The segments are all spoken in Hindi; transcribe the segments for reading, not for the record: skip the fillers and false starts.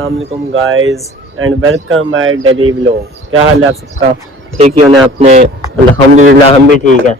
अस्सलामुअलैकुम guys and welcome my daily vlog. क्या हाल है आप सबका? ठीक ही होने आपने? अल्हम्दुलिल्लाह हम भी ठीक है।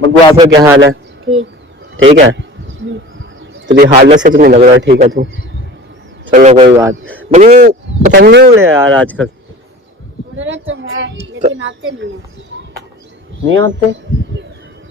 बग्गू आपका क्या हाल है? ठीक है। तेरी हालत से तो नहीं लग रहा ठीक है तू। चलो कोई बात। बग्गू पतंग नहीं उड़े यार आजकल? उड़ तो है लेकिन आते नहीं आते?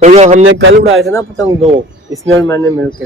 तो जो हमने कल उड़ाए थे ना पतंग दो, इसने और मैंने मिलके,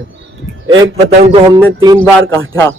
एक पतंग को हमने 3 बार काटा,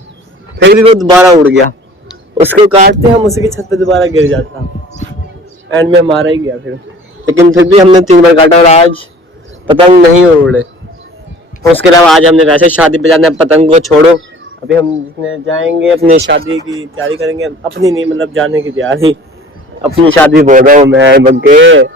फिर भी वो दोबारा उड़ गया। उसको काटते हम उसी की छत पे दोबारा गिर जाता, एंड में मारा ही गया फिर। लेकिन फिर भी हमने 3 बार काटा और आज पतंग नहीं उड़े। उसके अलावा आज हमने वैसे शादी पे जाना है, पतंग को छोड़ो। अभी हम जितने जाएंगे अपनी शादी की तैयारी करेंगे, अपनी नहीं मतलब जाने की तैयारी, अपनी शादी बोल रहा हूँ मैं बग्गे।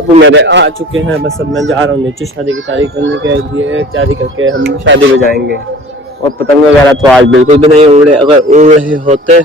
अब मेरे आ चुके हैं, बस अब मैं जा रहा हूँ नीचे शादी की तैयारी करने के लिए। तैयारी करके हम शादी में जाएंगे। और पतंग वगैरह तो आज बिल्कुल भी नहीं उड़े, अगर उड़ रहे होते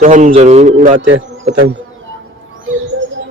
तो हम जरूर उड़ाते पतंग।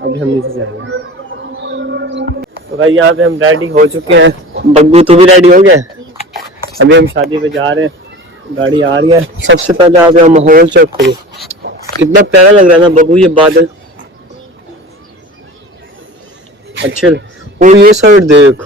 अभी हम नीचे जाएंगे। तो भाई यहाँ पे हम रेडी हो चुके हैं। बग्गू तू भी रेडी हो गया? अभी हम शादी पे जा रहे हैं, गाड़ी आ रही है। सबसे पहले यहाँ पे हम माहौल चेक करो, कितना प्यारा लग रहा है ना बग्गू ये बादल। अच्छे। और ये साइड देख,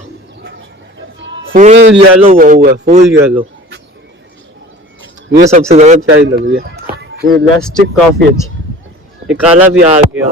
फुल येलो हुआ है, फुल येलो। ये सबसे ज्यादा प्यारी लग रही है। ये इलास्टिक काफी अच्छी। ये काला भी आ गया।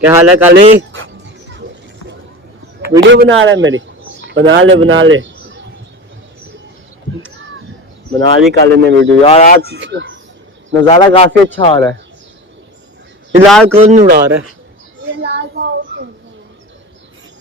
क्या हाल है काले? वीडियो बना रहा है मेरी? बना ले बना ले, बना ली काले ने वीडियो। यार आज नजारा काफी अच्छा आ रहा है। फिलहाल कौन उड़ा रहा है?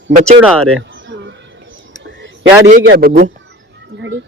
बच्चे उड़ा रहे हैं। यार ये क्या है बग्गू? घड़ी।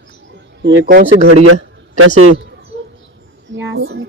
ये कौन सी घड़ी है? कैसे? यहाँ से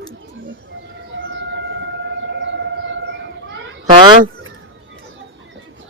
हाँ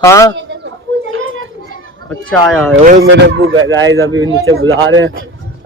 हाँ अच्छा आया है। और मेरे अब्बू गाइस अभी नीचे बुला रहे हैं।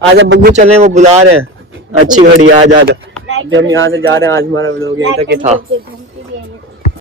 आजा बग्गू चले, वो बुला रहे हैं। अच्छी घड़ी आज। आज जब हम यहाँ से जा रहे हैं, आज हमारा व्लॉग यहीं तक ही था।